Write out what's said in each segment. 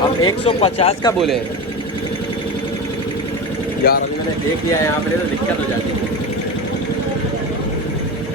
आप 150 का बोले यार, अभी मैंने देख लिया है यहाँ पे तो दिक्कत हो जाती है।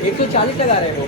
140 लगा रहे हैं वो।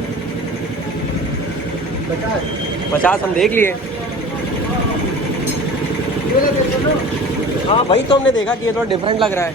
50 हम देख लिए। हाँ भाई, तो हमने देखा कि ये थोड़ा डिफरेंट लग रहा है।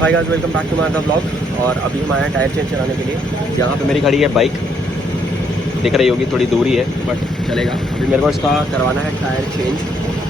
Hi guys, welcome back to my other blog. और अभी हम आए हैं टायर चेंज कराने के लिए। यहाँ पे मेरी खड़ी है बाइक, दिख रही होगी, थोड़ी दूरी है बट चलेगा। अभी मेरे को इसका करवाना है टायर चेंज।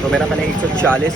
तो मेरा पहले 140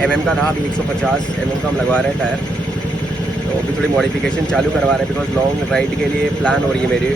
mm का था, अभी 150 mm का हम लगवा रहे हैं टायर। तो अभी थोड़ी मॉडिफिकेशन चालू करवा रहे हैं बिकॉज लॉन्ग राइड के लिए प्लान हो रही है मेरी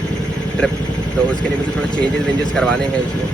ट्रिप। तो उसके लिए मुझे थोड़ा चेंजेस करवाने हैं उसमें।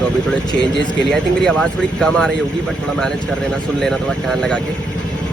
तो अभी थोड़े चेंजेस के लिए आई थिंक मेरी आवाज़ थोड़ी कम आ रही होगी बट थोड़ा मैनेज कर लेना, सुन लेना थोड़ा कान लगा के।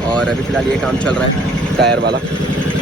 और अभी फ़िलहाल ये काम चल रहा है टायर वाला।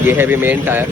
ये है अभी मेन टायर।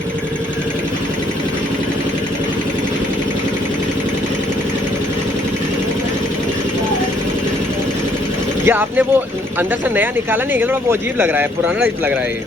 ये आपने वो अंदर से नया निकाला नहीं है? थोड़ा वो अजीब लग रहा है, पुराना टाइप लग रहा है ये।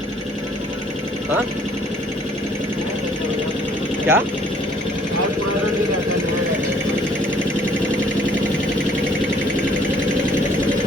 हाँ क्या?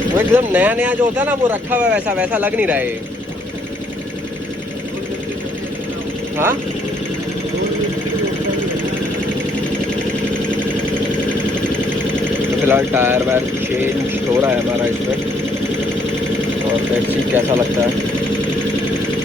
वो एकदम नया नया जो होता है ना, वो रखा हुआ वैसा वैसा लग नहीं रहा है ये। हाँ तो फिलहाल टायर वायर चेंज हो रहा है हमारा इसमें, और लेट्स सी कैसा लगता है।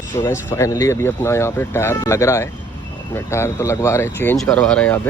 सो गाइस फाइनली अभी अपना यहाँ पे टायर लग रहा है। अपने टायर तो लगवा रहे हैं, चेंज करवा रहे हैं यहाँ पे।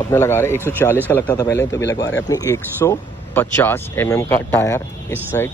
अपने लगा रहे 140 का लगता था पहले, तो भी लगवा रहे हैं अपनी 150 mm का टायर इस साइड।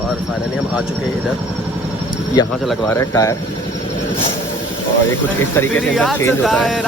और फाइनली हम आ चुके हैं इधर, यहाँ से लगवा रहे हैं टायर। और ये कुछ इस तरीके से अंदर चेंज होता है।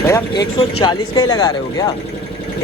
भाई आप 140 का ही लगा रहे हो क्या?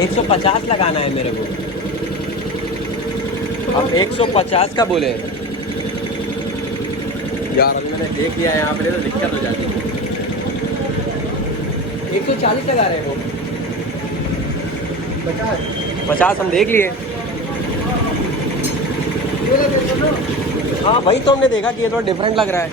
150 लगाना है मेरे को। आप 150 का बोले यार, अभी मैंने देख लिया है यहाँ पे तो दिक्कत हो जाती है। 140 लगा रहे हो। 50 हम देख लिए। हाँ भाई, तो हमने देखा कि ये थोड़ा डिफरेंट लग रहा है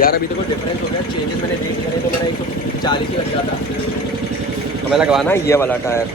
यार। अभी तो कोई डिफरेंस हो गया, चेंजेस मैंने देख लिया, तो मेरा 140 ही लग जाता। हमें लगवाना है ये वाला टायर।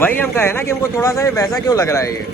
वही हम कहे ना कि हमको थोड़ा सा वैसा क्यों लग रहा है ये।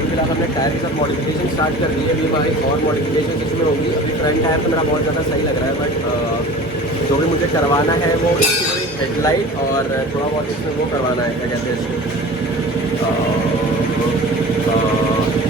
फिलहाल हमने टायर के साथ मॉडिफिकेशन स्टार्ट कर दी है। अभी हमारी और मॉडिफिकेशन इसमें होंगी। अभी फ्रंट टायर तो मेरा बहुत ज़्यादा सही लग रहा है बट जो भी मुझे करवाना है वो इसकी थोड़ी हेडलाइट और थोड़ा बहुत इसमें वो करवाना है, क्या कहते हैं इसको,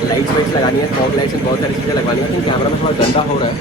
लाइट्स वाइट्स लगानी है, फॉग लाइट्स बहुत सारी चीज़ें लगवानी है। लेकिन कैमरा में थोड़ा गंदा हो रहा है,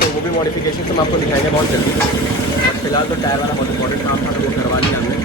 तो वो भी मॉडिफिकेशन हम आपको दिखाएंगे बहुत जल्दी। बट फिलहाल तो टायर वाला बहुत इंपॉर्टेंट काम था, वो करवा लिया हमने।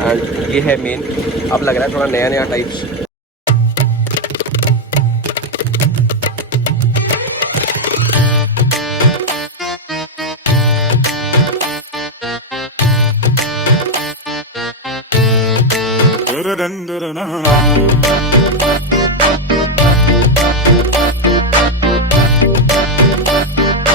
एंड ये है मेन। अब लग रहा है थोड़ा नया नया टाइप्स।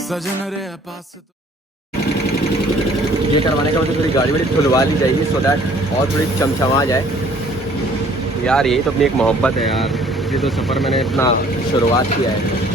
सजन रे पास ये करवाने का मतलब थोड़ी गाड़ी वाड़ी खुलवा ली जाएगी सो दैट और थोड़ी चमचमा जाए यार। यही तो अपनी एक मोहब्बत है यार, ये तो सफ़र मैंने इतना शुरुआत किया है।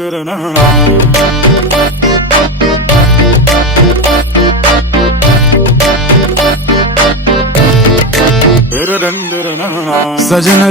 सजन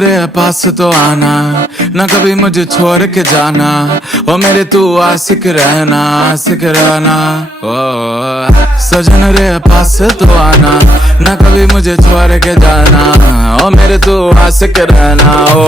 रे पास तो आना, ना कभी मुझे छोड़ के जाना, ओ मेरे तू आशिक रहना, आशिक रहना। ओ सजन रे पास तो आना, ना कभी मुझे छोड़ के जाना, ओ मेरे तू आशिक रहना। ओ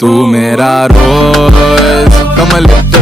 तू मेरा रोज कमल। तो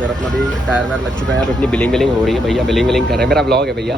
यार अपना भी टायर वायर लग चुका है, अब अपनी बिलिंग हो रही है। भैया बिलिंग कर रहे हैं, मेरा व्लॉग है भैया।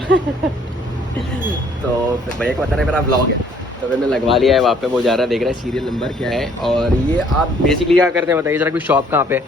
तो फिर भैया को पता नहीं मेरा व्लॉग है, तो मैंने लगवा लिया है। वहाँ पे वो जा रहा है, देख रहा है सीरियल नंबर क्या है। और ये आप बेसिकली क्या करते हैं बताइए जरा, कोई शॉप कहाँ पे?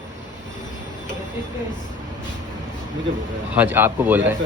हाँ जी आपको बोल रहे हैं,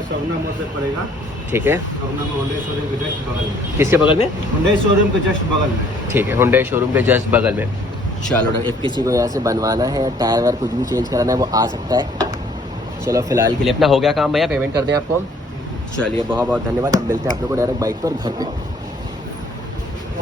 ठीक है। किसके बगल में? हुंडई शोरूम के जस्ट बगल में। ठीक है, हुंडई शोरूम के जस्ट बगल में। चलो if किसी को यहाँ से बनवाना है, टायर वायर कुछ भी चेंज कराना है, वो आ सकता है। चलो फिलहाल के लिए अपना हो गया काम भैया, पेमेंट कर दें आपको हम। चलिए बहुत बहुत धन्यवाद। अब मिलते हैं आप लोग को डायरेक्ट बाइक पर घर पे।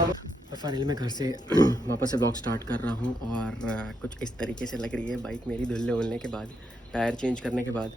और फाइनली मैं घर से वापस से ब्लॉग स्टार्ट कर रहा हूँ और कुछ इस तरीके से लग रही है बाइक मेरी धुलने उलने के बाद, टायर चेंज करने के बाद।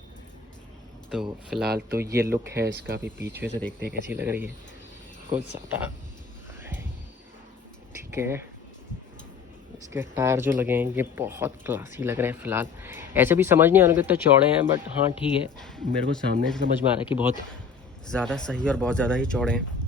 तो फ़िलहाल तो ये लुक है इसका, अभी पीछे से देखते हैं कैसी लग रही है। कुछ ज़्यादा ठीक है। इसके टायर जो लगे हैं ये बहुत क्लासी लग रहे हैं। फ़िलहाल ऐसे भी समझ नहीं आ रहा कि इतने चौड़े हैं, बट हाँ ठीक है, मेरे को सामने से समझ में आ रहा है कि बहुत ज़्यादा सही और बहुत ज़्यादा ही चौड़े हैं।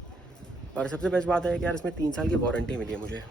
और सबसे बेस्ट बात है कि यार इसमें 3 साल की वारंटी मिली है मुझे,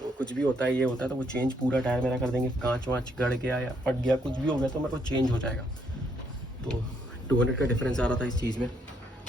तो कुछ भी होता है ये होता है तो वो चेंज पूरा टायर मेरा कर देंगे। कांच वाँच गड़ गया या फट गया कुछ भी हो गया तो मेरे को चेंज हो जाएगा। तो 200 का डिफरेंस आ रहा था इस चीज़ में,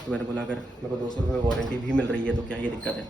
तो मैंने बोला अगर मेरे को 200 रुपये में वारंटी भी मिल रही है तो क्या ये दिक्कत है।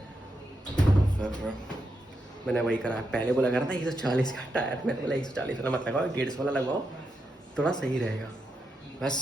फिर मैंने वही करा। पहले बोला करा था 140 का टायर, मैंने बोला 140 वाला मत लगाओ, 150 वाला लगवाओ, थोड़ा सही रहेगा। बस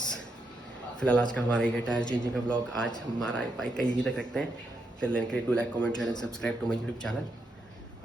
फिलहाल आज का हमारा ये टायर चेंजिंग का ब्लॉग आज हमारा बाइक का यही तक रखते हैं। फिर लेने के लिए do like comment share and subscribe to my YouTube channel.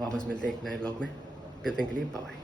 वापस मिलते हैं एक नए ब्लॉग में, टिल देन के लिए बाय बाय।